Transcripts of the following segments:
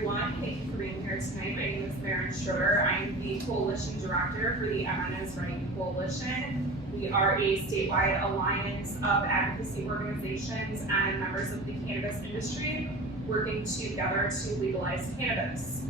everyone. Thank you for being here tonight. My name is Maren Schroeder. I'm the Coalition Director for the MN's Right Coalition. We are a statewide alliance of advocacy organizations and members of the cannabis industry working together to legalize cannabis.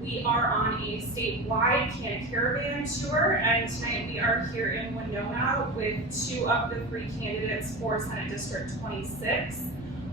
We are on a statewide Canna-caravan tour, and tonight we are here in Winona with 2 of the 3 candidates for Senate District 26.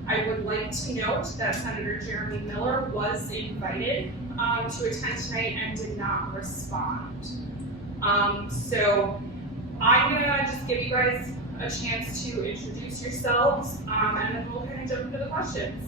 I would like to note that Senator Jeremy Miller was invited to attend tonight and did not respond. So I'm gonna just give you guys a chance to introduce yourselves, and then we'll kind of jump into the questions.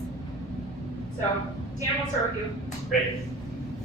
So Dan, we'll start with you. Great.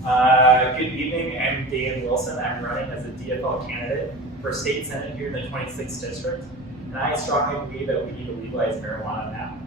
Good evening, I'm Dan Wilson. I'm running as a DFL candidate for state senate here in the 26th district, and I strongly believe that we need to legalize marijuana now.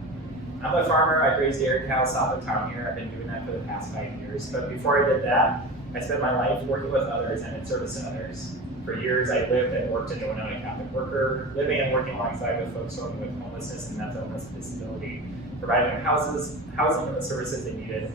I'm a farmer. I raised dairy cows south of town here. I've been doing that for the past 5 years. But before I did that, I spent my life working with others and in service to others. For years, I lived and worked as a Winona Catholic worker, living and working alongside with folks struggling with homelessness and mental illness and disability, providing them housing and the services they needed.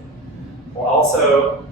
Well, also,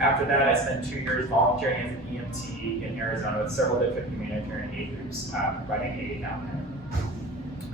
after that, I spent 2 years volunteering as an EMT in Arizona with several different humanitarian aid groups, providing aid down there.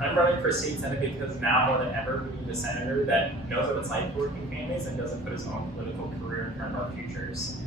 I'm running for state senate because now more than ever we need a senator that knows what it's like working families and doesn't put his own political career in front of our futures.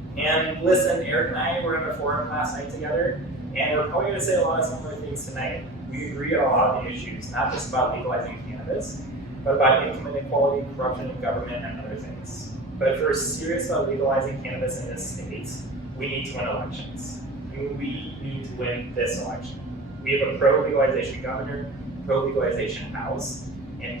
And listen, Eric and I were in a forum last night together, and we're probably going to say a lot of similar things tonight. We agree on a lot of the issues, not just about legalizing cannabis, but about income inequality, corruption in government, and other things. But if we're serious about legalizing cannabis in this state, we need to win elections. We need to win this election. We have a pro-legalization governor, pro-legalization House, and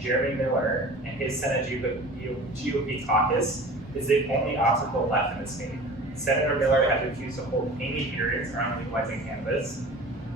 Jeremy Miller and his Senate GOP caucus is the only obstacle left in the state. Senator Miller has refused to hold any hearings around legalizing cannabis,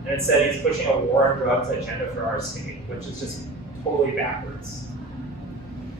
and instead he's pushing a war on drugs agenda for our state, which is just totally backwards.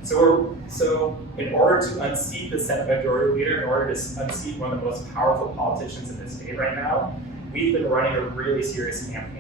So in order to unseat the Senate Majority Leader, in order to unseat one of the most powerful politicians in the state right now, we've been running a really serious campaign.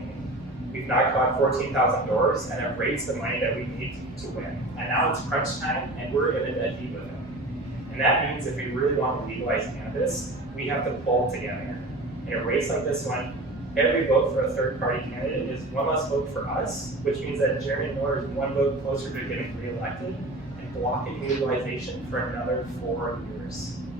We've knocked about 14,000 doors and have raised the money that we need to win. And now it's crunch time, and we're in a dead heat with him. And that means if we really want to legalize cannabis, we have to pull together. In a race like this one, every vote for a third-party candidate is one less vote for us, which means that Jeremy Miller is 1 vote closer to getting reelected and blocking legalization for another 4 years.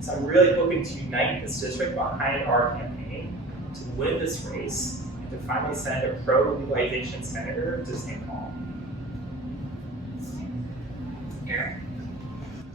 So I'm really hoping to unite this district behind our campaign to win this race and to finally send a pro-legalization senator to St. Paul. Eric.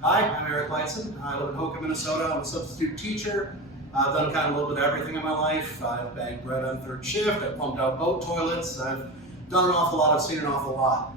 Hi, I'm Eric Leitzen. I live in Hoka, Minnesota. I'm a substitute teacher. I've done kind of a little bit of everything in my life. I've bagged bread on 3rd shift. I've pumped out boat toilets. I've done an awful lot. I've seen an awful lot.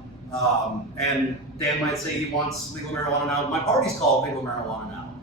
And Dan might say he wants legal marijuana now. My party's called legal marijuana now.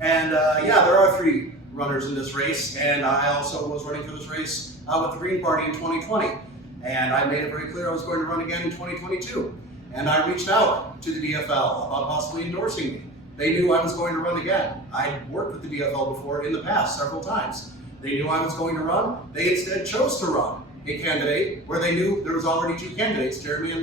And yeah, there are 3 runners in this race. And I also was running for this race with the Green Party in 2020. And I made it very clear I was going to run again in 2022. And I reached out to the DFL about possibly endorsing me. They knew I was going to run again. I'd worked with the DFL before in the past several times. They knew I was going to run. They instead chose to run a candidate where they knew there was already 2 candidates, Jeremy and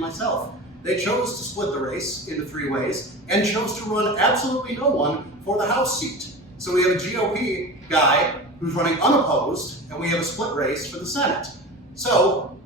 myself. They chose to split the race into 3 ways and chose to run absolutely no one for the House seat. So we have a GOP guy who's running unopposed, and we have a split race for the Senate. So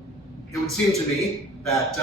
it would seem to me that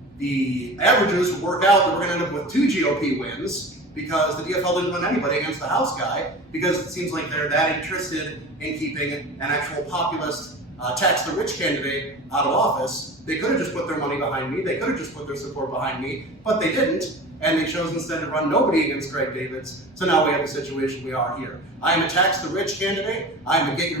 the averages would work out that we're going to end up with 2 GOP wins because the DFL didn't run anybody against the House guy, because it seems like they're that interested in keeping an actual populist tax the rich candidate out of office. They could have just put their money behind me. They could have just put their support behind me, but they didn't. And they chose instead to run nobody against Greg Davids. So now we have the situation we are here. I am a tax the rich candidate. I am a get your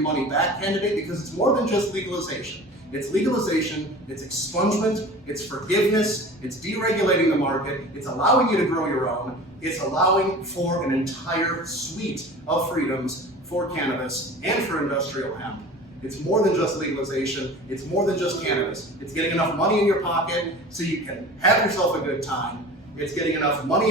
money back candidate, because it's more than just legalization. It's legalization, it's expungement, it's forgiveness, it's deregulating the market, it's allowing you to grow your own, it's allowing for an entire suite of freedoms for cannabis and for industrial hemp. It's more than just legalization, it's more than just cannabis. It's getting enough money in your pocket so you can have yourself a good time. It's getting enough money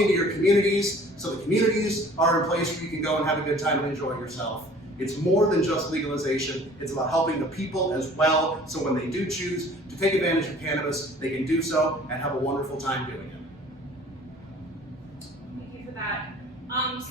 into your communities so the communities are a place where you can go and have a good time and enjoy yourself. It's more than just legalization. It's about helping the people as well, so when they do choose to take advantage of cannabis, they can do so and have a wonderful time doing it. Thank you for that. that.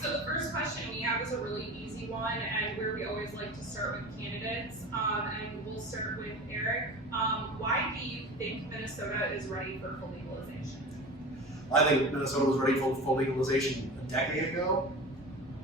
So the first question we have is a really easy one, and where we always like to start with candidates. And we'll start with Eric. Why do you think Minnesota is ready for full legalization? I think Minnesota was ready for full legalization a decade ago,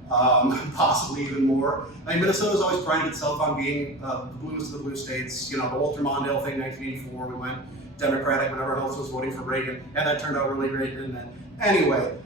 possibly even more. I mean, Minnesota's always prided itself on being the bluest of the blue states. You know, the Walter Mondale thing, 1984, we went Democratic when everyone else was voting for Reagan, and that turned out really great, didn't it? Anyway,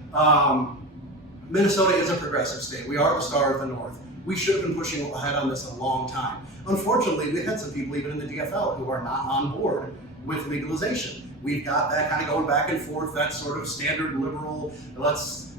Minnesota is a progressive state. We are the star of the North. We should have been pushing ahead on this a long time. Unfortunately, we had some people even in the DFL who are not on board with legalization. We've got that kind of going back and forth, that sort of standard liberal, let's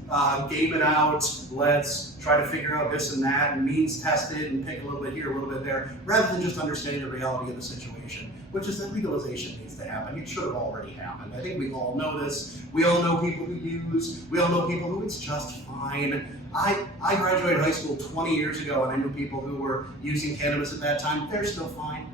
game it out, let's try to figure out this and that, and means test it and pick a little bit here, a little bit there, rather than just understanding the reality of the situation, which is that legalization needs to happen. It should have already happened. I think we all know this. We all know people who use, we all know people who it's just fine. I graduated high school 20 years ago, and I knew people who were using cannabis at that time. They're still fine.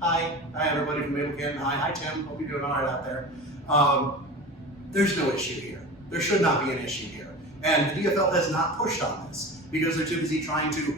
Hi everybody from Mabel Canton. Hi Tim, hope you're doing all right out there. There's no issue here. There should not be an issue here. And the DFL has not pushed on this because they're too busy trying to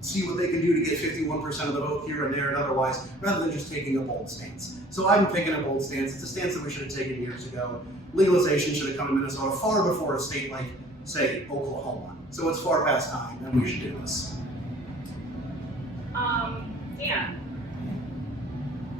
see what they can do to get 51% of the vote here and there and otherwise, rather than just taking a bold stance. So I'm taking a bold stance. It's a stance that we should have taken years ago. Legalization should have come to Minnesota far before a state like, say, Oklahoma. So it's far past time, and we should do this. Dan.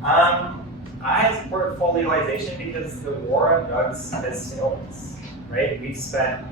I support full legalization because the war on drugs has failed us, right? We've spent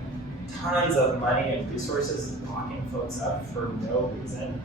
tons of money and resources locking folks up for no reason,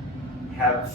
have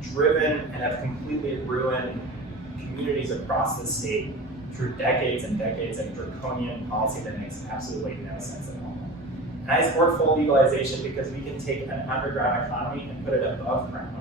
driven and have completely ruined communities across the state through decades and decades of draconian policy that makes absolutely no sense at all. And I support full legalization because we can take an underground economy and put it above ground,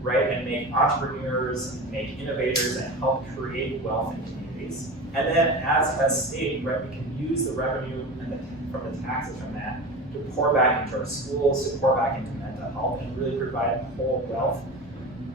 right, and make entrepreneurs, make innovators, and help create wealth in communities. And then as a state, right, we can use the revenue and from the taxes from that to pour back into our schools, to pour back into mental health, and really provide a whole wealth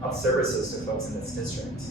of services to folks in this district.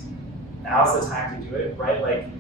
Now's the time to do it, right? Like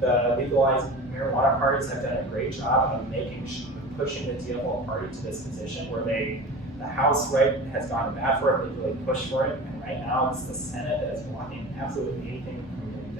the legalized marijuana parties have done a great job of pushing the DFL party to this position where the House, right, has gone to bat for it, they really pushed for it, and right now it's the Senate that is blocking absolutely anything from getting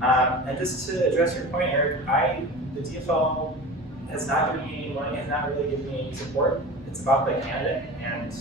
done. And just to address your point, Eric, the DFL has not given me any money, has not really given me any support. It's about the candidate, and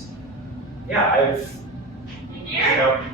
yeah, it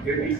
would be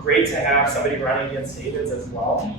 great to have somebody running against David's as well.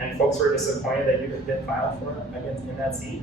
And folks were disappointed that you didn't file for him in that seat.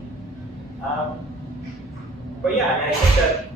But yeah, I mean, I think that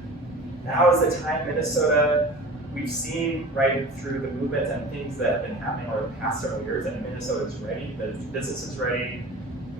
now is the time Minnesota, we've seen right through the movement and things that have been happening over the past several years, and Minnesota is ready, the business is ready,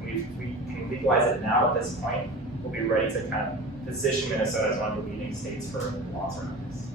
we can legalize it now at this point. We'll be ready to kind of position Minnesota as one of the leading states for long-term use.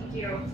Thank you.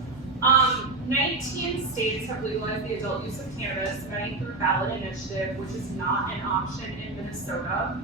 19 states have legalized the adult use of cannabis, many through ballot initiative, which is not an option in Minnesota.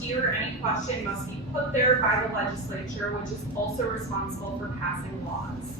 Here, any question must be put there by the legislature, which is also responsible for passing laws.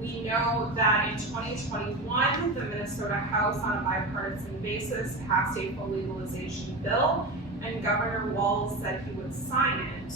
We know that in 2021, the Minnesota House, on a bipartisan basis, passed a full legalization bill, and Governor Walz said he would sign it.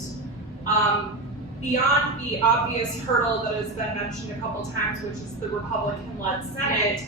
Beyond the obvious hurdle that has been mentioned a couple times, which is the Republican-led Senate,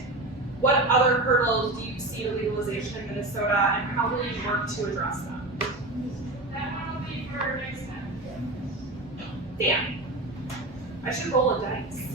what other hurdles do you see to legalization in Minnesota, and how will you work to address them? That one will be for next time. Dan, I should roll a dice.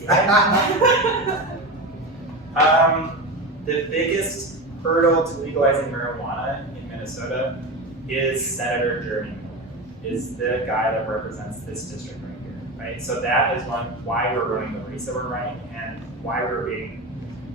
The biggest hurdle to legalizing marijuana in Minnesota is Senator Jeremy Miller, is the guy that represents this district right here, right? So that is why we're running the race that we're running, and why we're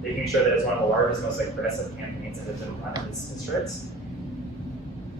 making sure that it's one of the largest, most aggressive campaigns that has been run in this district.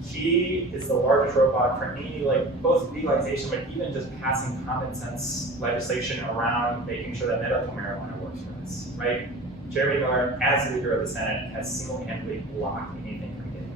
He is the largest roadblock for any, both legalization, but even just passing common sense legislation around making sure that medical marijuana works for us, right? Jeremy Miller, as leader of the Senate, has single-handedly blocked anything from getting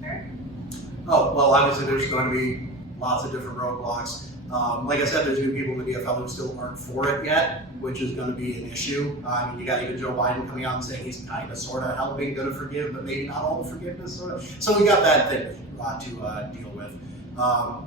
done. Oh, well, obviously there's going to be lots of different roadblocks. Like I said, there's new people in the DFL who still aren't for it yet, which is going to be an issue. I mean, you got even Joe Biden coming out and saying he's kind of sort of helping, going to forgive, but maybe not all the forgiveness. So we got that thing to deal with.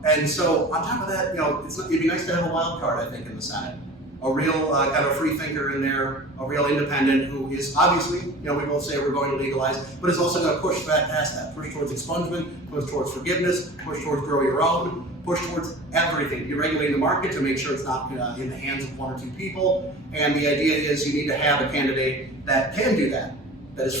And so on top of that, it'd be nice to have a wild card, I think, in the Senate. A real kind of free thinker in there, a real independent who is obviously, we both say we're going to legalize, but is also going to push back past that, push towards expungement, push towards forgiveness, push towards grow your own, push towards everything, deregulating the market to make sure it's not in the hands of one or two people. And the idea is you need to have a candidate that can do that is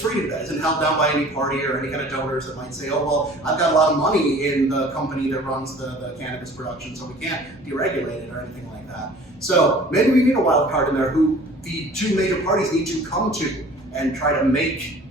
free to do that, isn't held down by any party or any kind of donors that might say, oh, well, I've got a lot of money in the company that runs the cannabis production, so we can't deregulate it or anything like that. So maybe we need a wild card in there who the two major parties need to come to and try to make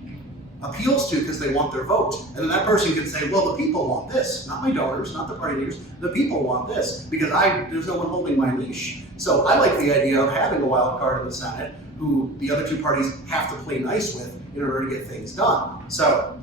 appeals to because they want their vote. And then that person can say, well, the people want this, not my donors, not the party leaders, the people want this because there's no one holding my leash. So I like the idea of having a wild card in the Senate who the other two parties have to play nice with in order to get things done. So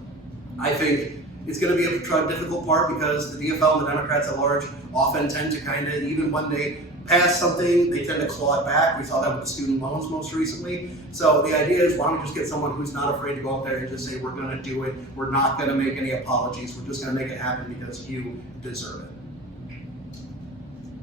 I think it's going to be a difficult part because the DFL and the Democrats at large often tend to kind of, even when they pass something, they tend to claw it back. We saw that with the student loans most recently. So the idea is, why don't we just get someone who's not afraid to go out there and just say, we're going to do it. We're not going to make any apologies. We're just going to make it happen because you deserve it.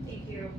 Thank you.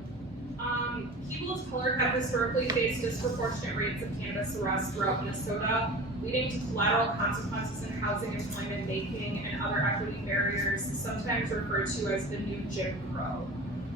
People of color have historically faced disproportionate rates of cannabis arrests throughout Minnesota, leading to collateral consequences in housing, employment, making, and other equity barriers, sometimes referred to as the new Jim Crow.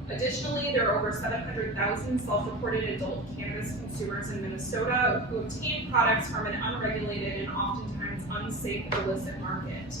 Additionally, there are over 700,000 self-reported adult cannabis consumers in Minnesota who obtain products from an unregulated and oftentimes unsafe illicit market.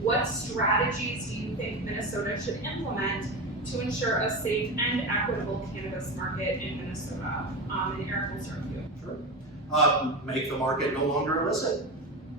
What strategies do you think Minnesota should implement to ensure a safe and equitable cannabis market in Minnesota? And Eric will start with you. Sure. Make the market no longer illicit.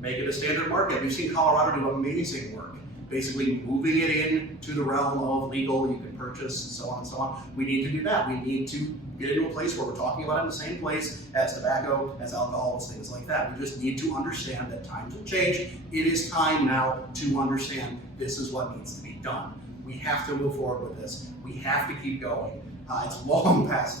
Make it a standard market. We've seen Colorado do amazing work, basically moving it into the realm of legal, you can purchase, and so on and so on. We need to do that. We need to get into a place where we're talking about it in the same place as tobacco, as alcohol, as things like that. We just need to understand that times have changed. It is time now to understand this is what needs to be done. We have to move forward with this. We have to keep going. It's long past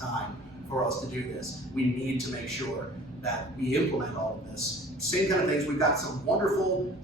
time for us to do this. We need to make sure that we implement all of this. Same kind of things. We've got some wonderful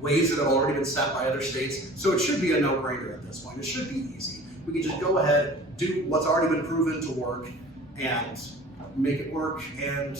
ways that have already been set by other states, so it should be a no-brainer at this point. It should be easy. We can just go ahead, do what's already been proven to work, and make it work. And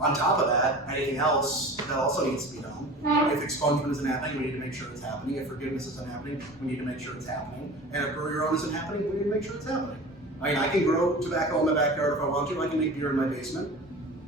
on top of that, anything else that also needs to be done. If expungement isn't happening, we need to make sure it's happening. If forgiveness isn't happening, we need to make sure it's happening. And if grow your own isn't happening, we need to make sure it's happening. I mean, I can grow tobacco in my backyard if I want to. I can make beer in my basement.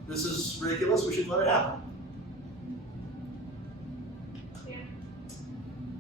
This is ridiculous. We should let it happen.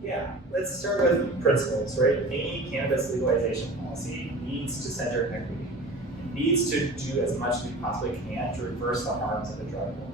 Yeah, let's start with principles, right? Any cannabis legalization policy needs to center equity. It needs to do as much as we possibly can to reverse the harms of the drug war.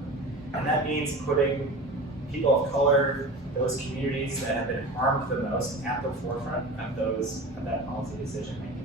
And that means putting people of color, those communities that have been harmed the most, at the forefront of that policy decision making.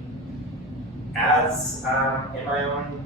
As in my own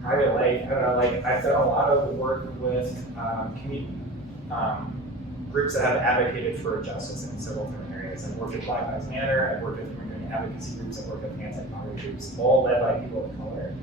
private life, I've done a lot of work with groups that have advocated for justice in several different areas. I've worked with Black Lives Matter, I've worked with immigrant advocacy groups, I've worked with anti-poverty groups, all led by people of color.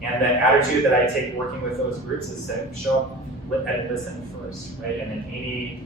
And the attitude that I take working with those groups is to show up and listen first, right? And then any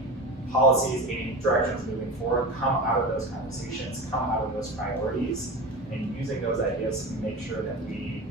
policies, any directions moving forward come out of those conversations, come out of those priorities, and using those ideas to make sure that we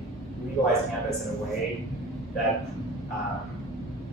legalize cannabis in a way that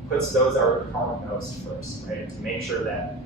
puts those that are harmed most first, right? To make sure that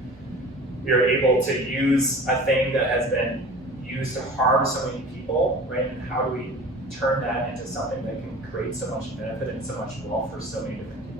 we are able to use a thing that has been used to harm so many people, right? And how do we turn that into something that can create so much benefit and so much wealth for so many different people?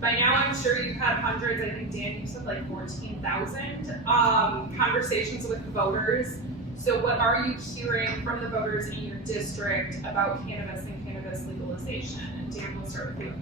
By now I'm sure you've had hundreds, I think Dan, you said like 14,000 conversations with voters. So what are you hearing from the voters in your district about cannabis and cannabis legalization? And Dan, we'll start with you.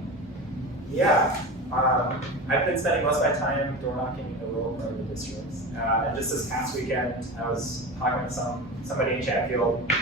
Yeah, I've been spending most of my time door knocking in the rural part of the district. And just this past weekend, I was talking to somebody in Chatfield,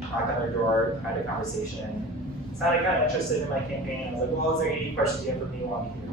knocked on their door, had a conversation. Sounded kind of interested in my campaign. I was like, well, is there any questions you have for me while I'm here?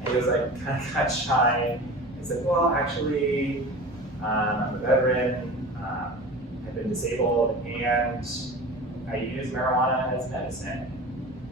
And he was like, kind of got shy. He said, well, actually, I'm a veteran, I've been disabled, and I use marijuana as medicine.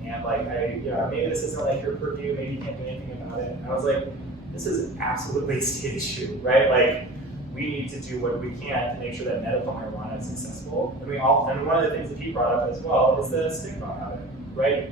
And like, maybe this isn't like your purview, maybe you can't do anything about it. And I was like, this is absolutely a state issue, right? Like, we need to do what we can to make sure that medical marijuana is accessible. And one of the things that he brought up as well is the stigma of it, right?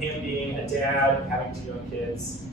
Him being a dad, having 2 young kids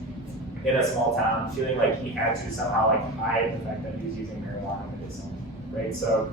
in a small town, feeling like he had to somehow like hide the fact that he was using marijuana medicinally, right? So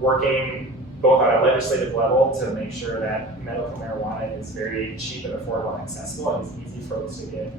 working both on a legislative level to make sure that medical marijuana is very cheap and affordable and accessible and it's easy for folks to get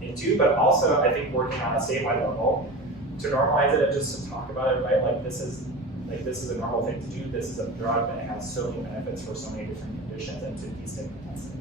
into, but also I think working on a statewide level to normalize it and just to talk about it, right? Like this is a normal thing to do. This is a drug that has so many benefits for so many different conditions and to destigmatize it.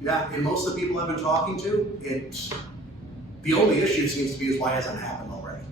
Yeah, and most of the people I've been talking to, the only issue seems to be is why hasn't it happened already.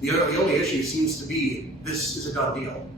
The only issue seems to be this is a done deal.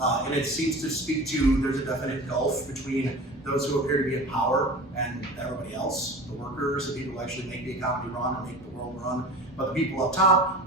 And it seems to speak to there's a definite gulf between those who appear to be in power and everybody else, the workers, the people who actually make the economy run or make the world run. But the people up top,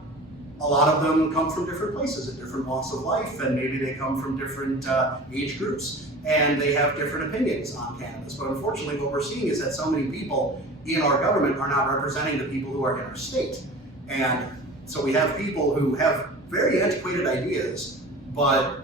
a lot of them come from different places and different walks of life, and maybe they come from different age groups, and they have different opinions on cannabis. But unfortunately, what we're seeing is that so many people in our government are not representing the people who are in our state. And so we have people who have very antiquated ideas, but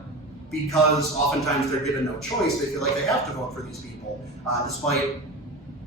because oftentimes they're given no choice, they feel like they have to vote for these people, despite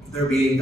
there being,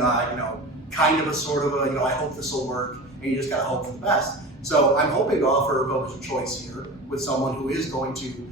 kind of a sort of a, I hope this will work, and you just gotta hope for the best. So I'm hoping to offer voters a choice here with someone who is going to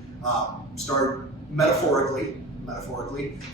start metaphorically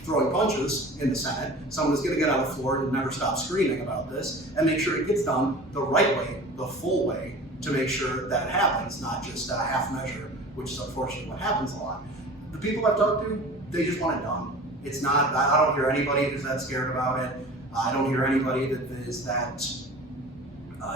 throwing punches in the Senate, someone who's gonna get on the floor and never stop screaming about this, and make sure it gets done the right way, the full way, to make sure that it happens, not just a half measure, which is unfortunately what happens a lot. The people I've talked to, they just want it done. It's not, I don't hear anybody who's that scared about it. I don't hear anybody that is that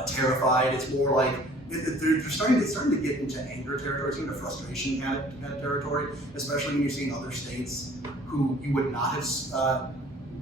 terrified. It's more like, they're starting to get into anger territory, into frustration kind of territory, especially when you're seeing other states who you would not have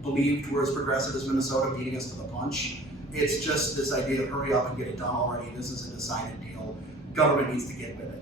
believed were as progressive as Minnesota beating us to the punch. It's just this idea of hurry up and get it done already. This is a decided deal. Government needs to get with it.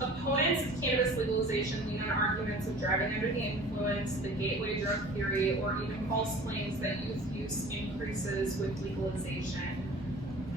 Opponents of cannabis legalization lean on arguments of driving under the influence, the gateway drug theory, or even false claims that youth use increases with legalization.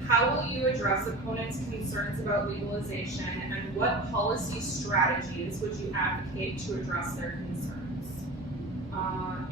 How will you address opponents' concerns about legalization, and what policy strategies would you advocate to address their concerns?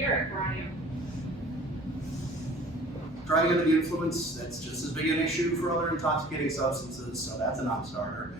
Eric, we're on you. Driving under the influence, that's just as big an issue for other intoxicating substances, so that's a non-starter.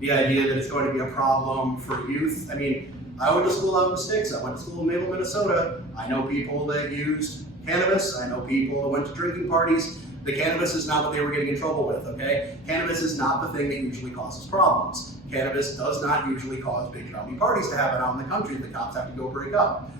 The idea that it's going to be a problem for youth, I mean, I went to school out in the sticks. I went to school in Maple, Minnesota. I know people that used cannabis. I know people that went to drinking parties. The cannabis is not what they were getting in trouble with, okay? Cannabis is not the thing that usually causes problems. Cannabis does not usually cause big rowdy parties to happen out in the country that the cops have to go break up.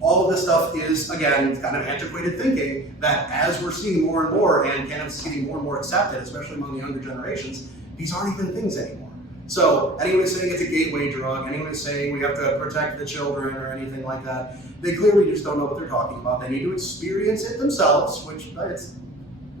All of this stuff is, again, kind of antiquated thinking that as we're seeing more and more, and cannabis is getting more and more accepted, especially among the younger generations, these aren't even things anymore. So anyone who's saying it's a gateway drug, anyone who's saying we have to protect the children or anything like that, they clearly just don't know what they're talking about. They need to experience it themselves, which I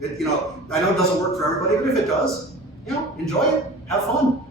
know it doesn't work for everybody, but if it does, enjoy it, have fun,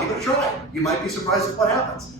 give it a try. You might be surprised at what happens.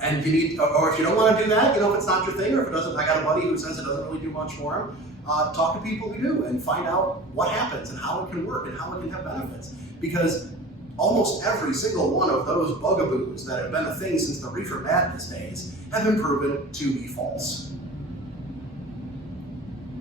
And you need, or if you don't want to do that, if it's not your thing, or if it doesn't, I got a buddy who says it doesn't really do much for him, talk to people who do and find out what happens and how it can work and how it can have benefits. Because almost every single one of those bugaboos that have been a thing since the reefer madness days have been proven to be false.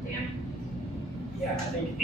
Dan? Yeah, I think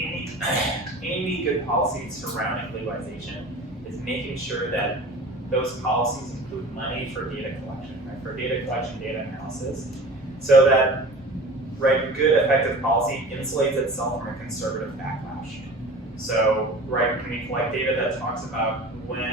any good policy surrounding legalization is making sure that those policies include money for data collection, right? For data collection, data analysis, so that good effective policy insulates itself from a conservative backlash. So, can we collect data that talks about when,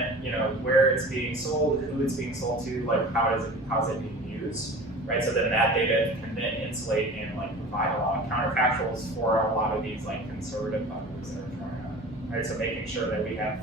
where it's being sold, who it's being sold to, how is it being used, right? So then that data can then insulate and provide a lot of counterfactuals for a lot of these conservative bugaboos that are thrown out, right? So making sure that we have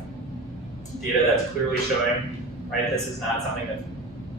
data that's clearly showing, right, this is not something that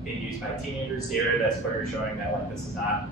being used by teenagers, data that's where you're showing that like this is not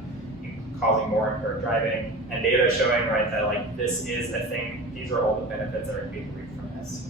causing more impaired driving, and data showing right that like this is a thing. These are all the benefits that are being reaped from this,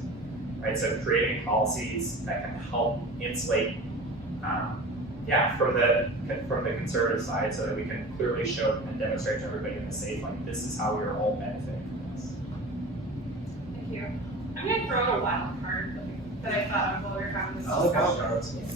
right? So creating policies that can help insulate, from the conservative side, so that we can clearly show and demonstrate to everybody in the safe like this is how we are all benefiting from this. Thank you. I'm going to throw a wild card that I thought of while we were having this I like wild discussion.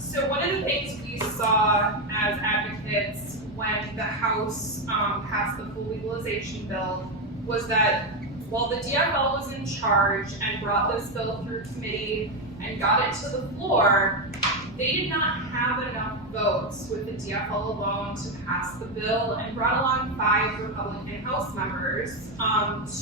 So one of the things we saw as advocates when the House passed the full legalization bill was that while the DFL was in charge and brought this bill through committee and got it to the floor, they did not have enough votes with the DFL alone to pass the bill and brought along 5 Republican House members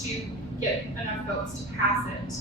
to get enough votes to pass it.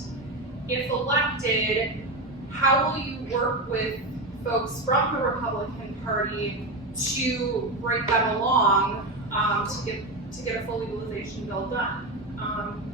If elected, how will you work with folks from the Republican Party to bring them along to get a full legalization bill done?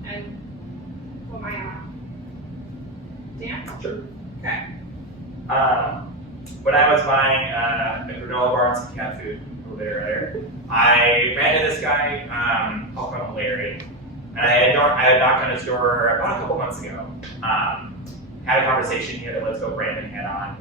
And who am I on? Dan? Sure. Okay. When I was buying a granola bar and some cat food over there, I ran into this guy, I'll call him Larry, and I had knocked on his door about a couple months ago. Had a conversation, he had a Let's Go Brandon hat on,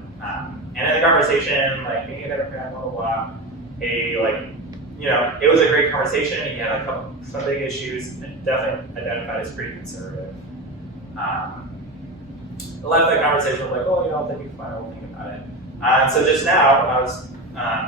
and in the conversation, like, hey, Democrat, blah, blah, blah, it was a great conversation. He had some big issues, and definitely identified as pretty conservative. I left that conversation with like, I'll think it's fine, I'll think about it. So just now, I was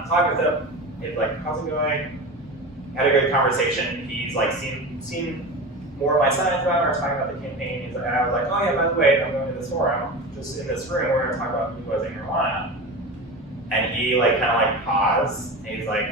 talking with him, he's like, how's it going? Had a good conversation. He's like seen more of my signs about it, I was talking about the campaign. He's like, I was like, oh yeah, by the way, I'm going to this forum. Just in this room, we're going to talk about legalizing marijuana. And he like kind of like paused, and he's like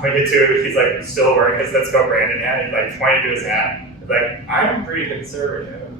pointed to it. He's like still wearing his Let's Go Brandon hat. He's like pointed to his hat. He's like, I'm pretty conservative,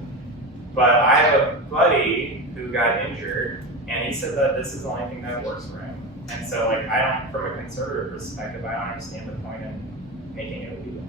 but I have a buddy who got injured, and he said that this is the only thing that works for him. And so like from a conservative perspective, I don't understand the point in making it illegal.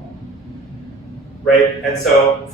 Right, and so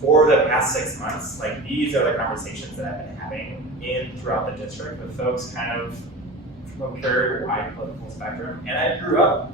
for the past 6 months, like these are the conversations that I've been having throughout the district with folks kind of from a very wide political spectrum. And I grew up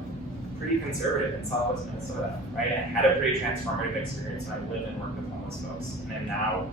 pretty conservative in Southwest Minnesota, right? I had a pretty transformative experience when I lived and worked with homeless folks, and I'm now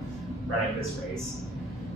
running this race.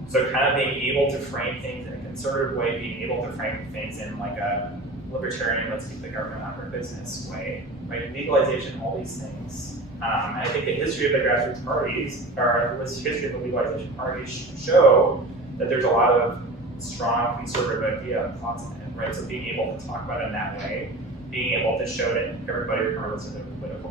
So kind of being able to frame things in a conservative way, being able to frame things in like a libertarian, let's keep the government out of our business way, right? Legalization, all these things. And I think the history of the grassroots parties, or the history of the legalization parties, show that there's a lot of strong conservative idea and thoughts in it, right? So being able to talk about it in that way, being able to show to everybody, regardless of their political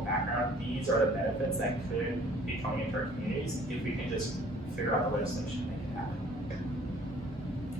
background, these are the benefits that could be coming into our communities if we can just figure out the legislation to make it happen.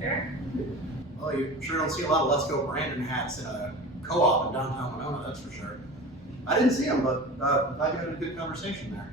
Sure. Well, you sure don't see a lot of Let's Go Brandon hats in a co-op in downtown Winona, that's for sure. I didn't see them, but I had a good conversation there.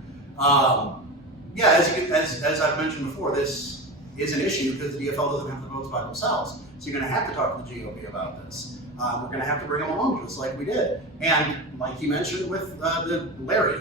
As I've mentioned before, this is an issue because the DFL doesn't have the votes by themselves. So you're going to have to talk to the GOP about this. We're going to have to bring them along just like we did. And like you mentioned with this Larry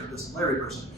person,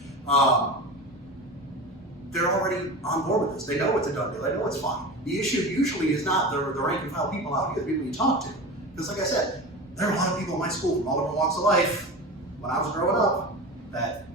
they're already on board with this. They know it's a done deal. They know it's fine. The issue usually is not the rank and file people out here, the people you talk to. Because like I said, there are a lot of people in my school from all different walks of life when I was growing up that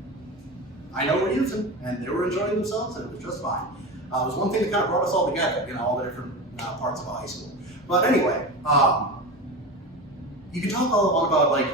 I know were using, and they were enjoying themselves, and it was just fine. It was one thing that kind of brought us all together, all the different parts of a high school. But anyway, you can talk all along about like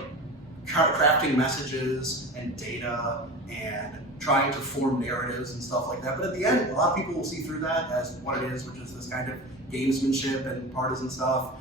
crafting messages and data and trying to form narratives and stuff like that. But at the end, a lot of people will see through that as what it is, which is this kind of gamesmanship and partisan stuff.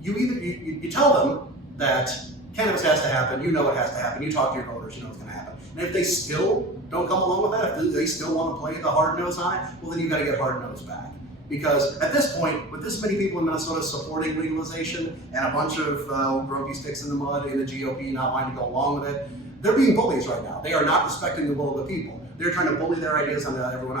You tell them that cannabis has to happen, you know it has to happen, you talk to your voters, you know it's going to happen. And if they still don't come along with that, if they still want to play the hard nose on it, well then you've got to get hard nose back. Because at this point, with this many people in Minnesota supporting legalization and a bunch of grumpy sticks in the mud in the GOP not wanting to go along with it, they're being bullies right now. They are not respecting the will of the people. They're trying to bully their ideas onto everyone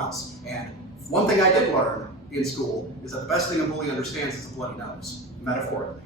else. And one thing I did learn in school is that the best thing a bully understands is a bloody nose, metaphorically.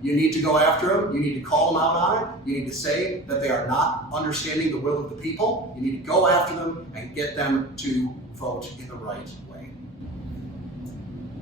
You need to go after them, you need to call them out on it, you need to say that they are not understanding the will of the people, you need to go after them and get them to vote in the right way.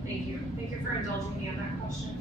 Thank you. Thank you for indulging me on that question.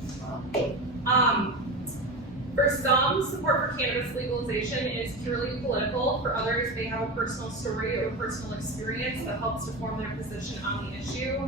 For some, support for cannabis legalization is purely political. For others, they have a personal story or personal experience that helps to form their position on the issue.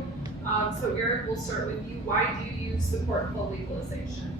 So Eric, we'll start with you. Why do you support full legalization?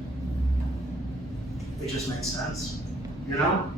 It just makes sense, you know?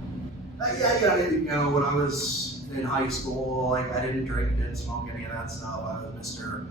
When I was in high school, like, I didn't drink, didn't smoke any of that stuff. I was Mr.,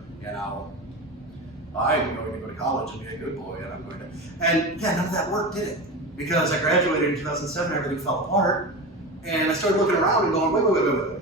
I'm going to go to college and be a good boy, and I'm going to, and yeah, none of that worked, did it? Because I graduated in 2007, everything fell apart, and I started looking around and going, wait.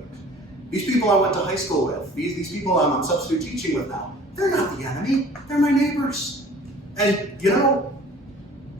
These people I went to high school with, these people I'm substitute teaching with now, they're not the enemy, they're my neighbors. And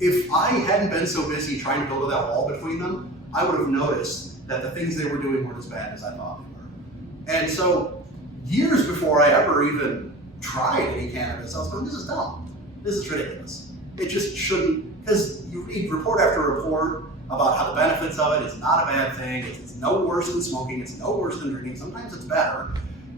if I hadn't been so busy trying to build that wall between them, I would have noticed that the things they were doing weren't as bad as I thought they were. And so, years before I ever even tried any cannabis, I was going, this is dumb. This is ridiculous. It just shouldn't, because you read report after report about how the benefits of it, it's not a bad thing, it's no worse than smoking, it's no worse than drinking, sometimes it's better.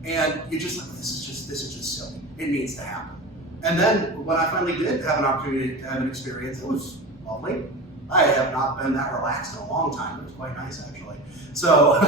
And you're just like, this is just silly. It needs to happen. And then when I finally did have an opportunity to have an experience, it was lovely. I have not been that relaxed in a long time. It was quite nice, actually. So,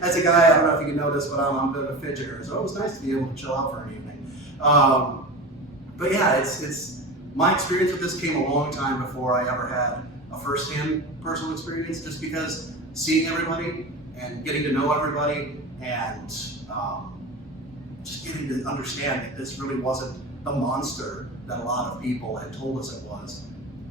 as a guy, I don't know if you can notice, but I'm a bit of a fidgeter, so it was nice to be able to chill out for an evening. But yeah, it's my experience with this came a long time before I ever had a first-hand personal experience, just because seeing everybody and getting to know everybody and just getting to understand that this really wasn't the monster that a lot of people had told us it was,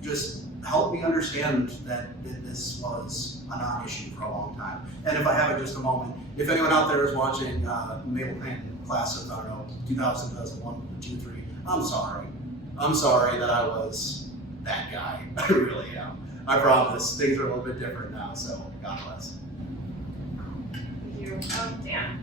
just helped me understand that this was a non-issue for a long time. And if I have it just a moment, if anyone out there is watching Maple Painting class of, 2000, 2001, 2, 3, I'm sorry. I'm sorry that I was that guy. I really am. I promise. Things are a little bit different now, so God bless. Thank you. Dan?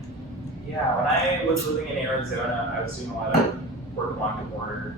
Yeah, when I was living in Arizona, I was doing a lot of work along the border.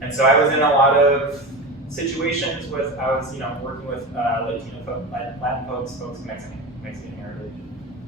And so I was in a lot of situations with, I was, working with Latino folks, Latin folks of Mexican heritage.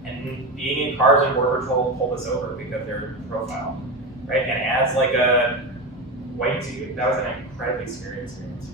And being in cars and Border Patrol pulled us over because they're profile, right? And as like a white dude, that was an incredibly scary experience,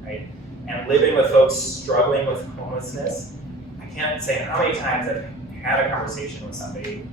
right? And living with folks struggling with homelessness, I can't say how many times I've had a conversation with somebody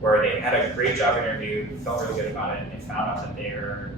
where they had a great job interview, felt really good about it, and they found out that they were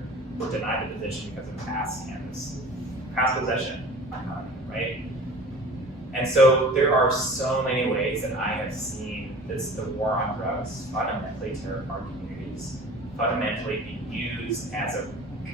denied the position because of past possession, right? And so there are so many ways that I have seen the war on drugs fundamentally tear apart communities, fundamentally be used as a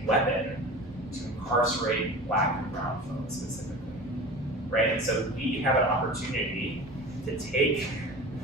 weapon to incarcerate Black and brown folks specifically, right? And so we have an opportunity to take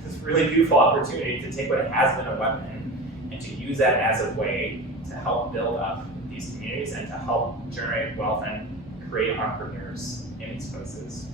this really beautiful opportunity to take what has been a weapon and to use that as a way to help build up these communities and to help generate wealth and create entrepreneurs in these places.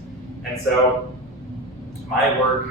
And so my work,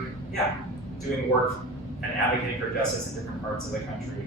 doing work and advocating for justice in different parts of the country,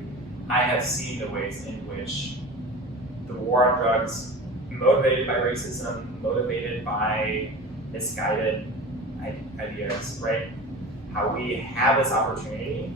I have seen the ways in which the war on drugs, motivated by racism, motivated by misguided ideas, right? How we have this opportunity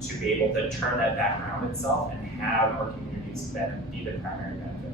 to be able to turn that back around itself and have our communities be the primary benefit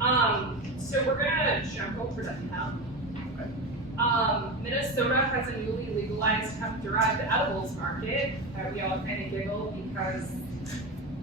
from it. So we're gonna jump over to hemp. Okay. Minnesota has a newly legalized hemp-derived edibles market that we all kind of giggle because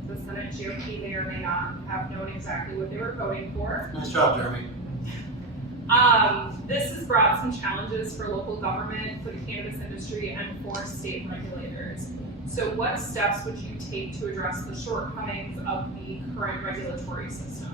the Senate GOP may or may not have known exactly what they were voting for. Nice job, Jeremy. This has brought some challenges for local government, for the cannabis industry, and for state regulators. So what steps would you take to address the shortcomings of the current regulatory system?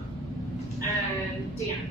And Dan?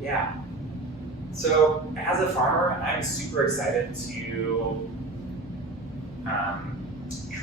Yeah. So as a farmer, I'm super excited to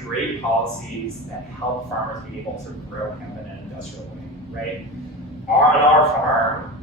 create policies that help farmers be able to grow hemp in an industrial way, right? On our farm,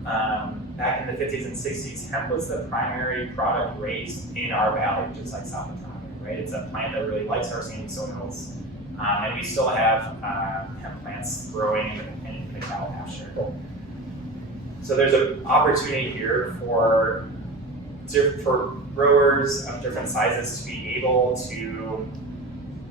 back in the 50s and 60s, hemp was the primary product raised in our valley, just like South Dakota, right? It's a plant that really likes our sandy soils, and we still have hemp plants growing in the cattle pasture. So there's an opportunity here for growers of different sizes to be able to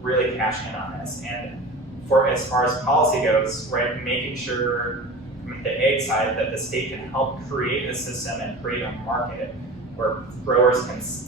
really cash in on this. And for as far as policy goes, right, making sure from the ag side that the state can help create a system and create a market where growers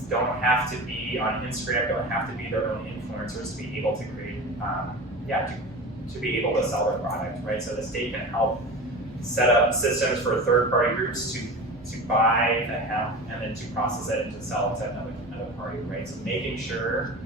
don't have to be on Instagram, don't have to be their own influencers to be able to create, to be able to sell their product, right? So the state can help set up systems for third-party groups to buy the hemp and then to process it and to sell it to another party, right? So making sure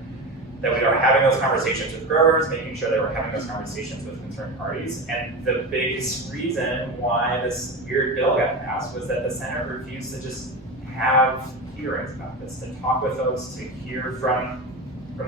that we are having those conversations with growers, making sure that we're having those conversations with concerned parties. And the biggest reason why this weird bill got passed was that the Senate refused to just have hearings about this, to talk with folks, to hear from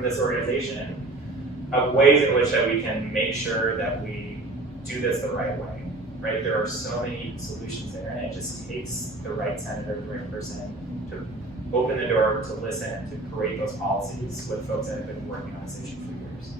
this organization of ways in which that we can make sure that we do this the right way, right? There are so many solutions there, and it just takes the right senator, the right person to open the door, to listen, to create those policies with folks that have been working on this issue for years.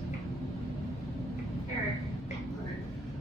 Eric.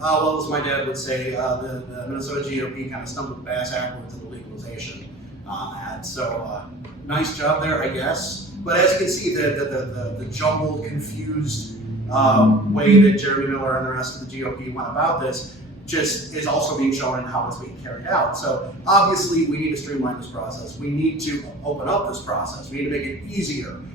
Well, as my dad would say, the Minnesota GOP kind of stumbled backwards into legalization on that. So nice job there, I guess. But as you can see, the jumbled, confused way that Jeremy Miller and the rest of the GOP went about this just is also being shown in how it's being carried out. So obviously we need to streamline this process. We need to open up this process. We need to make it easier.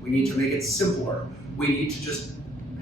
We need to make it simpler. We need to just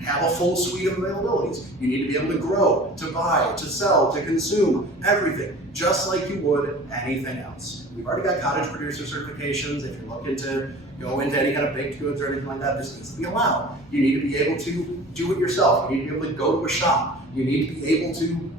have a full suite of availabilities. You need to be able to grow, to buy, to sell, to consume, everything, just like you would anything else. We've already got cottage producer certifications. If you're looking to go into any kind of baked goods or anything like that, this needs to be allowed. You need to be able to do it yourself. You need to be able to go to a shop. You need to be able to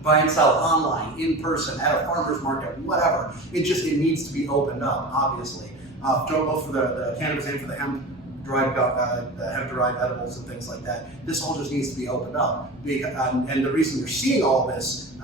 buy and sell online, in person, at a farmer's market, whatever. It needs to be opened up, obviously. Both for the cannabis and for the hemp-derived edibles and things like that. This all just needs to be opened up. And the reason you're seeing all this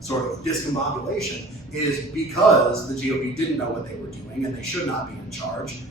sort of discombobulation is because the GOP didn't know what they were doing and they should not be in charge.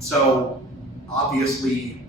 So obviously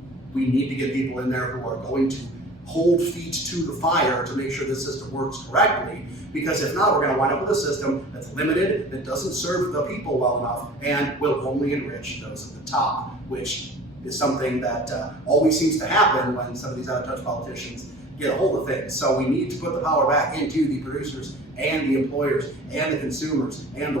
we need to get people in there who are going to hold feet to the fire to make sure the system works correctly, because if not, we're going to wind up with a system that's limited, that doesn't serve the people well enough, and will only enrich those at the top, which is something that always seems to happen when some of these out-of-touch politicians get a hold of things. So we need to put the power back into the producers and the employers and the consumers and the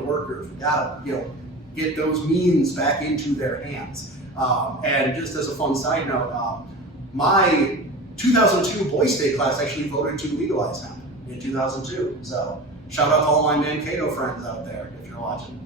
workers. We got to, get those means back into their hands. And just as a fun side note, my 2002 Boys State class actually voted to legalize hemp in 2002. So shout out to all my Mankato friends out there if you're watching.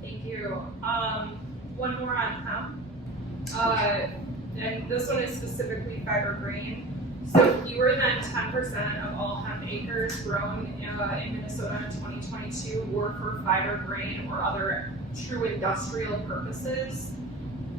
Thank you. One more on hemp. And this one is specifically fiber grain. So fewer than 10% of all hemp acres grown in Minnesota in 2022 were for fiber grain or other true industrial purposes.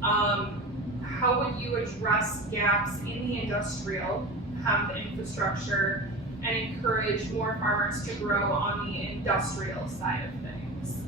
How would you address gaps in the industrial hemp infrastructure and encourage more farmers to grow on the industrial side of things?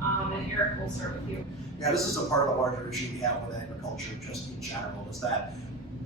And Eric, we'll start with you. Yeah, this is a part of the larger issue we have with agriculture just in general, is that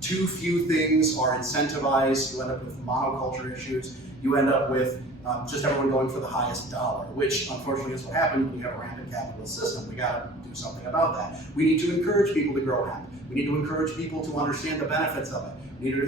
too few things are incentivized. You end up with monoculture issues. You end up with just everyone going for the highest dollar, which unfortunately is what happened when you have a rampant capitalist system. We got to do something about that. We need to encourage people to grow hemp. We need to encourage people to understand the benefits of it. We need to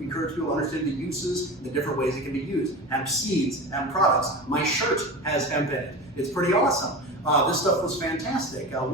encourage people to understand the uses, the different ways it can be used. Hemp seeds, hemp products. My shirt has hemp in it. It's pretty awesome. This stuff was fantastic. Civil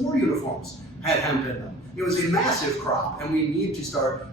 War uniforms had hemp in them. It was a massive crop, and we need to start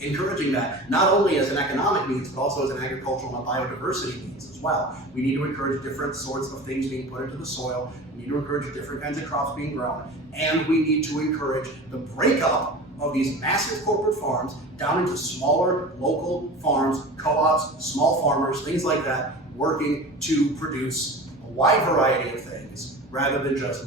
encouraging that, not only as an economic means, but also as an agricultural and biodiversity means as well. We need to encourage different sorts of things being put into the soil. We need to encourage different kinds of crops being grown, and we need to encourage the breakup of these massive corporate farms down into smaller local farms, co-ops, small farmers, things like that, working to produce a wide variety of things rather than just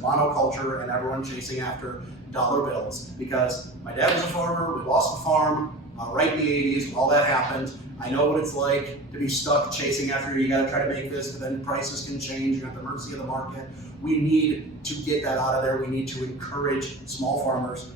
monoculture and everyone chasing after dollar bills. Because my dad was a farmer, we lost the farm right in the 80s when all that happened. I know what it's like to be stuck chasing after you gotta try to make this, but then prices can change, you're at the mercy of the market. We need to get that out of there. We need to encourage small farmers,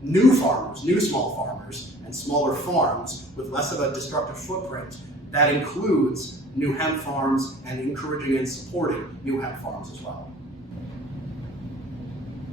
new small farmers, and smaller farms with less of a destructive footprint. That includes new hemp farms and encouraging and supporting new hemp farms as well.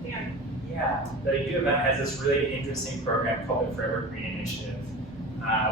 Dan. Yeah, the U event has this really interesting program called the Forever Green Initiative,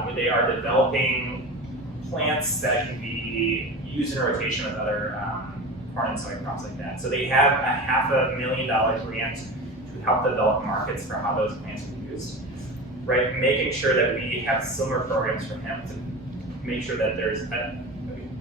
where they are developing plants that can be used in rotation with other corn and soy crops like that. So they have a $500,000 grant to help develop markets for how those plants are used, right? Making sure that we have similar programs for hemp to make sure that there's a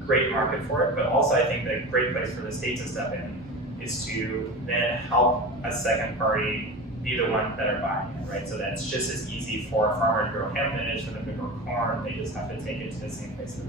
great market for it, but also I think the great place for the state to step in is to then help a second party be the one that are buying it, right? So that's just as easy for a farmer to grow hemp than it is for them to grow corn. They just have to take it to the same place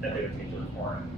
that they would take their corn.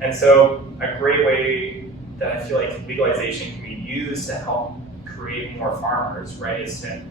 And so a great way that I feel like legalization can be used to help create more farmers, right, is to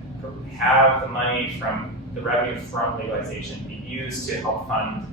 have the money from the revenue from legalization be used to help fund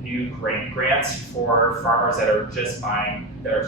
new grants for farmers that are just buying their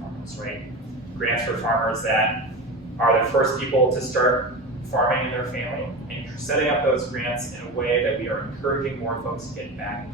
farms, right? Grants for farmers that are the first people to start farming in their family, and setting up those grants in a way that we are encouraging more folks to get back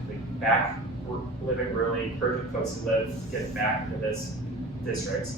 living rurally, encouraging folks to get back into this district.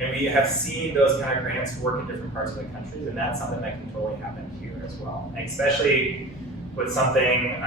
And we have seen those kind of grants work in different parts of the country, and that's something that can totally happen here as well. And especially with something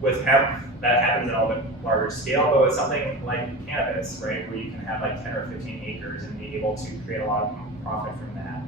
with hemp, that happens in a little bit larger scale, but with something like cannabis, right, where you can have like 10 or 15 acres and be able to create a lot of profit from that.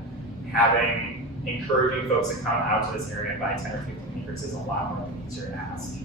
Encouraging folks to come out to this area and buy 10 or 15 acres is a lot more easier to ask.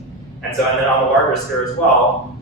And then on the larger scale as well,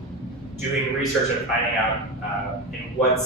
doing research and finding out in what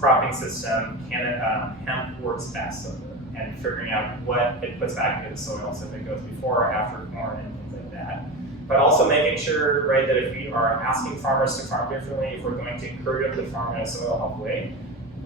cropping system hemp works best over, and figuring out what it puts back into the soil, so if it goes before or after corn and things like that. But also making sure, right, that if we are asking farmers to farm differently, if we're going to encourage them to farm in a soil health way,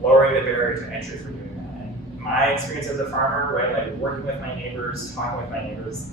lowering the barrier to entry for doing that. And my experience as a farmer, right, like working with my neighbors, talking with my neighbors,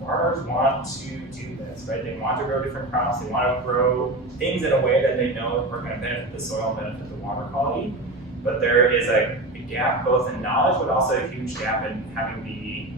farmers want to do this, right? They want to grow different crops. They want to grow things in a way that they know are going to benefit the soil and benefit the water quality. But there is a gap both in knowledge, but also a huge gap in having the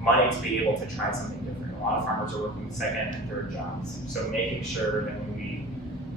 money to be able to try something different. A lot of farmers are working second and third jobs. So making sure that when we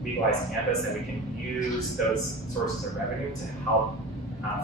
legalize cannabis, that we can use those sources of revenue to help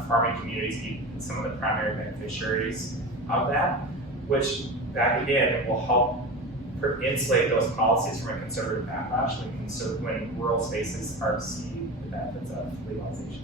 farming communities be some of the primary beneficiaries of that, which back again will help insulate those policies from a conservative backlash when rural spaces start to see the benefits of legalization.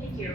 Thank you.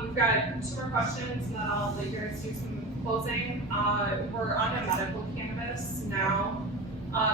We've got 2 more questions, and then I'll let you guys do some closing. We're on to medical cannabis now.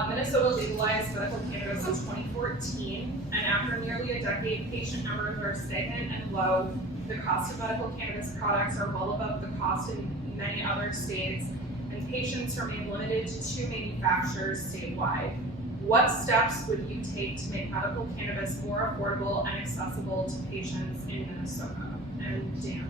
Minnesota legalized medical cannabis in 2014, and after nearly a decade, patient numbers are stagnant and low. The cost of medical cannabis products are well above the cost in many other states, and patients remain limited to 2 manufacturers statewide. What steps would you take to make medical cannabis more affordable and accessible to patients in Minnesota? And Dan.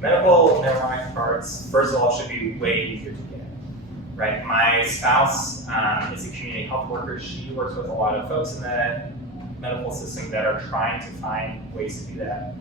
Medical marijuana cards, first of all, should be way easier to get, right? My spouse is a community health worker. She works with a lot of folks in the medical system that are trying to find ways to do that.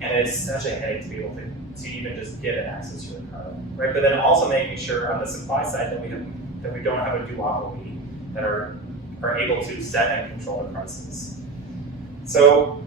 And it's such a headache to be able to even just get an access to a card, right? But then also making sure on the supply side that we don't have a duopoly that are able to set and control the prices. So,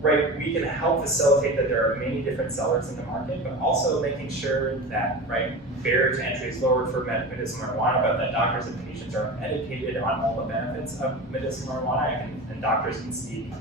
right, we can help facilitate that there are many different sellers in the market, but also making sure that, right, barrier to entry is lowered for medicinal marijuana, but that doctors and patients are educated on all the benefits of medicinal marijuana, and doctors can speak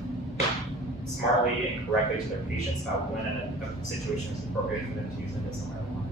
smartly and correctly to their patients about when a situation is appropriate for them to use medicinal marijuana.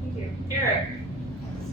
Thank you. Eric.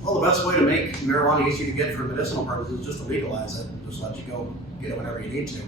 Well, the best way to make marijuana easy to get for medicinal purposes is just to legalize it. Just let you go get it whenever you need to.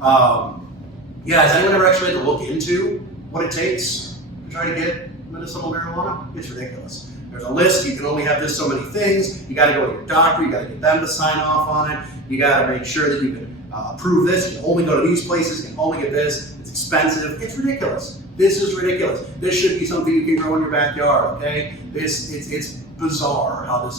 Has anyone ever actually had to look into what it takes to try to get medicinal marijuana? It's ridiculous. There's a list. You can only have this so many things. You got to go to your doctor. You got to get them to sign off on it. You got to make sure that you can approve this. You can only go to these places. You can only get this. It's expensive. It's ridiculous. This is ridiculous. This should be something you can grow in your backyard. Okay? It's bizarre how this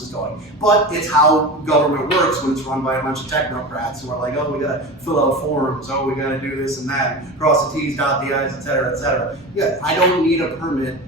is going. But it's how government works when it's run by a bunch of technocrats who are like, oh, we gotta fill out forms, oh, we gotta do this and that, cross the T's, dot the I's, et cetera, et cetera. Yeah, I don't need a permit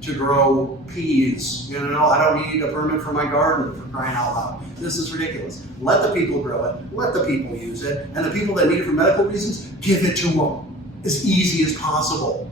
to grow peas. I don't need a permit for my garden, for crying out loud. This is ridiculous. Let the people grow it, let the people use it, and the people that need it for medical reasons, give it to them. as easy as possible.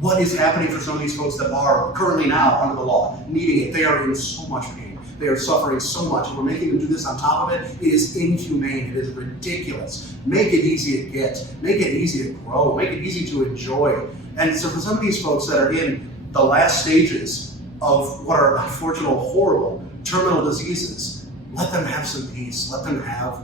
What is happening for some of these folks that are currently now under the law, needing it? They are in so much pain. They are suffering so much, and we're making them do this on top of it. It is inhumane. It is ridiculous. Make it easy to get. Make it easy to grow. Make it easy to enjoy. And so for some of these folks that are in the last stages of what are unfortunately horrible terminal diseases, let them have some peace. Let them have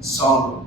some,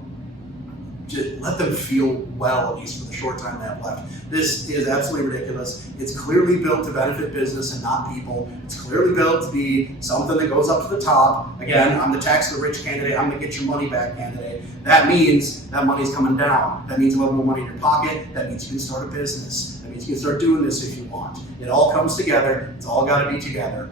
just let them feel well, at least for the short time they have left. This is absolutely ridiculous. It's clearly built to benefit business and not people. It's clearly built to be something that goes up to the top. Again, I'm the tax the rich candidate. I'm the get your money back candidate. That means that money's coming down. That means you'll have more money in your pocket. That means you can start a business. That means you can start doing this if you want. It all comes together. It's all got to be together.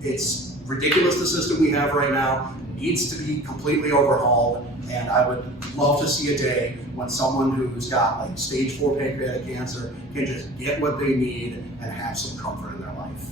It's ridiculous, the system we have right now. It needs to be completely overhauled. And I would love to see a day when someone who's got like stage 4 pancreatic cancer can just get what they need and have some comfort in their life.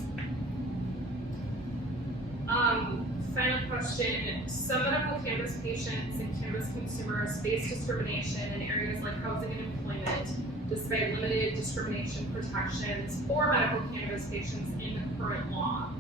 Final question. Some medical cannabis patients and cannabis consumers face discrimination in areas like housing and employment, despite limited discrimination protections for medical cannabis patients in the current law.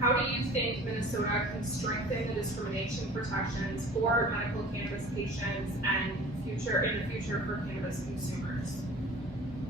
How do you think Minnesota can strengthen the discrimination protections for medical cannabis patients and in the future for cannabis consumers?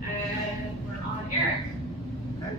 And we're on Eric. Okay.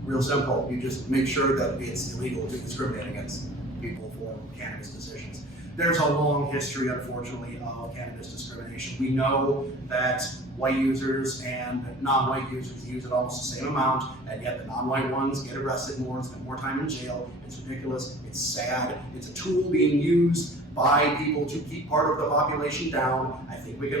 Real simple. You just make sure that it's illegal to discriminate against people for cannabis decisions. There's a long history, unfortunately, of cannabis discrimination. We know that white users and non-white users use it almost the same amount, and yet the non-white ones get arrested more, spend more time in jail. It's ridiculous, it's sad, it's a tool being used by people to keep part of the population down. I think we can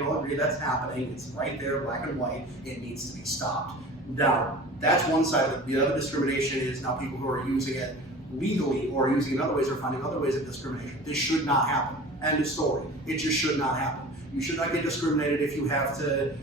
all agree that's happening. It's right there, black and white. It needs to be stopped. Now, that's one side of it. The other discrimination is now people who are using it legally or using it in other ways or finding other ways of discrimination. This should not happen. End of story. It just should not happen. You should not get discriminated if you have to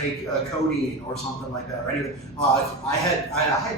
take codeine or something like that, or anything. I had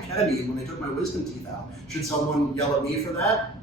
ketamine when they took my wisdom teeth out. Should someone yell at me for that?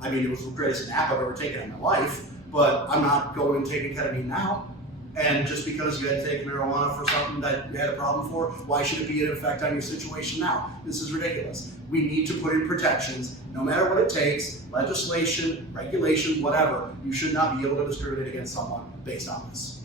I mean, it was the greatest nap I've ever taken in my life, but I'm not going and taking ketamine now. And just because you had to take marijuana for something that you had a problem for, why should it be an effect on your situation now? This is ridiculous. We need to put in protections, no matter what it takes, legislation, regulation, whatever. You should not be able to discriminate against someone based on this.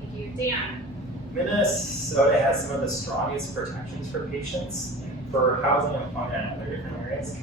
Thank you. Dan. Minnesota has some of the strongest protections for patients for housing, employment, and other different areas.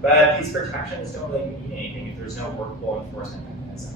But these protections don't really mean anything if there's no workable enforcement mechanism.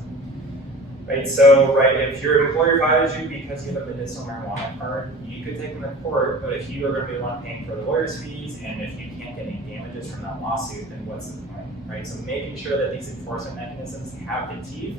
Right, so if your employer fires you because you have a medicinal marijuana card, you could take them to court, but if you are going to be the one paying for the lawyer's fees, and if you can't get any damages from that lawsuit, then what's the point, right? So making sure that these enforcement mechanisms have the teeth,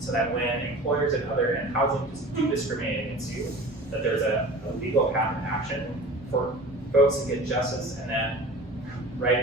so that when employers and housing just do discriminate against you, that there's a legal path of action for folks to get justice, and then,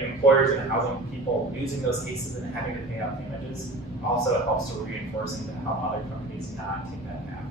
employers and housing people losing those cases and having to pay out damages also helps to reinforcing to help other companies not take that path.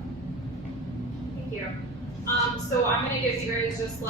Thank you. So I'm going to give you guys just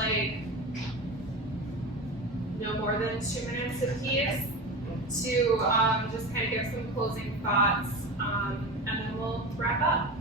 no more than 2 minutes apiece to just kind of give some closing thoughts, and then we'll wrap up.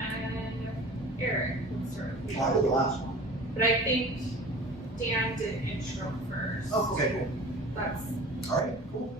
And Eric, let's start with you. I did the last one. But I think Dan did intro first. Oh, okay, cool. That's all right, cool.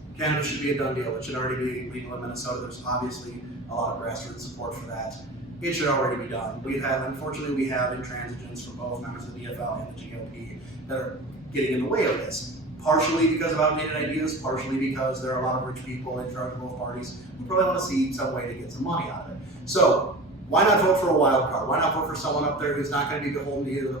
Cannabis should be a done deal. It should already be legal in Minnesota. There's obviously a lot of grassroots support for that. It should already be done. Unfortunately, we have intransigents from both members of the DFL and the GOP that are getting in the way of this. Partially because of outdated ideas, partially because there are a lot of rich people in charge of both parties who probably want to see some way to get some money out of it. So why not vote for a wild card? Why not vote for someone up there who's not going to be beholden to either of the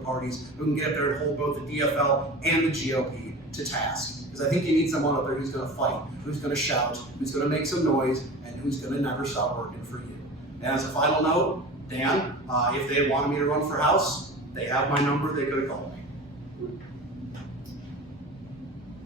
parties, who can get up there and hold both the DFL and the GOP to task? Because I think you need someone up there who's going to fight, who's going to shout, who's going to make some noise, and who's going to never stop working for you. And as a final note, Dan, if they had wanted me to run for House, they have my number, they could have called me.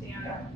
Dan.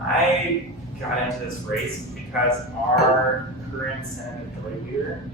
I got into this race because our current Senate Majority Leader,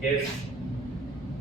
if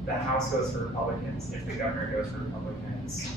the House goes for Republicans, if the governor goes for Republicans,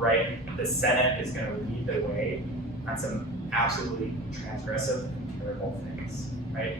right? The Senate is going to lead the way on some absolutely transgressive and terrible things, right?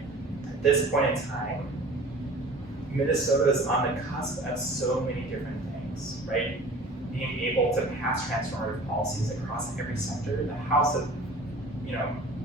At this point in time, Minnesota is on the cusp of so many different things, right? Being able to pass transformative policies across every sector. The House of,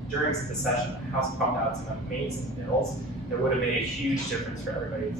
during the session, the House pumped out some amazing bills that would have made a huge difference for everybody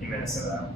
in Minnesota.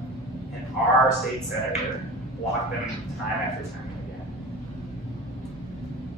And our state senator blocked them time after time again.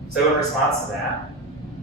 So in response to that,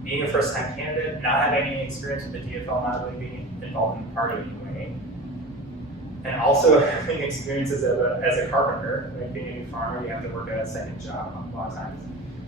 being a first-time candidate, not having any experience with the DFL, not really being involved in the party anyway, and also having experiences as a carpenter, like being a new farmer, you have to work at a second job a lot of times.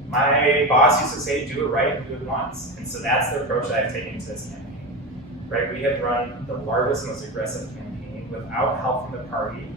My boss used to say, do it right and do it once. And so that's the approach that I've taken to this campaign, right? We have run the largest, most aggressive campaign without help from the party,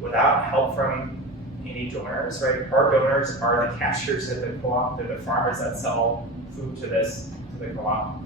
without help from any donors, right? Our donors are the cashiers at the co-op, they're the farmers that sell food to the co-op.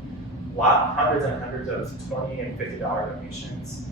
Hundreds and hundreds of $20 and $50 donations.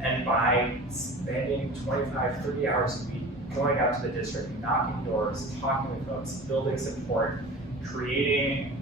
And by spending 25, 30 hours a week going out to the district, knocking doors, talking with folks, building support, creating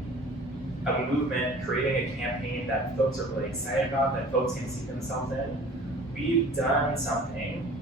a movement, creating a campaign that folks are really excited about, that folks can see themselves in, we've done something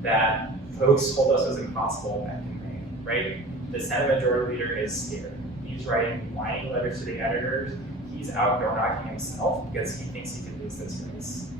that folks told us was impossible back in May, right? The Senate Majority Leader is scared. He's writing whining letters to the editors. He's out door knocking himself because he thinks he can lose this race.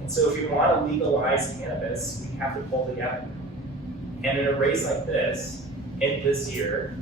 And so if we want to legalize cannabis, we have to pull together. And in a race like this, in this year,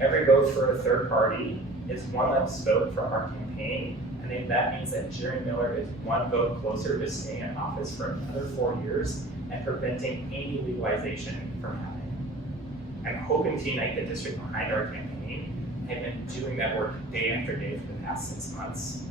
every vote for a third party is one less vote for our campaign. And then that means that Jerry Miller is one vote closer to staying in office for another 4 years and preventing any legalization from happening. I'm hoping to unite the district behind our campaign. I've been doing that work day after day for the past 6 months.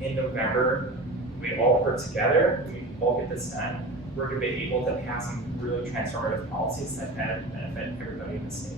In November, we all work together, we all get this done. We're going to be able to pass some really transformative policies that benefit everybody in the state.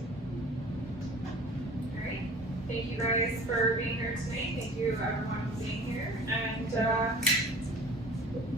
All right. Thank you guys for being here tonight. Thank you everyone for being here. And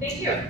thank you.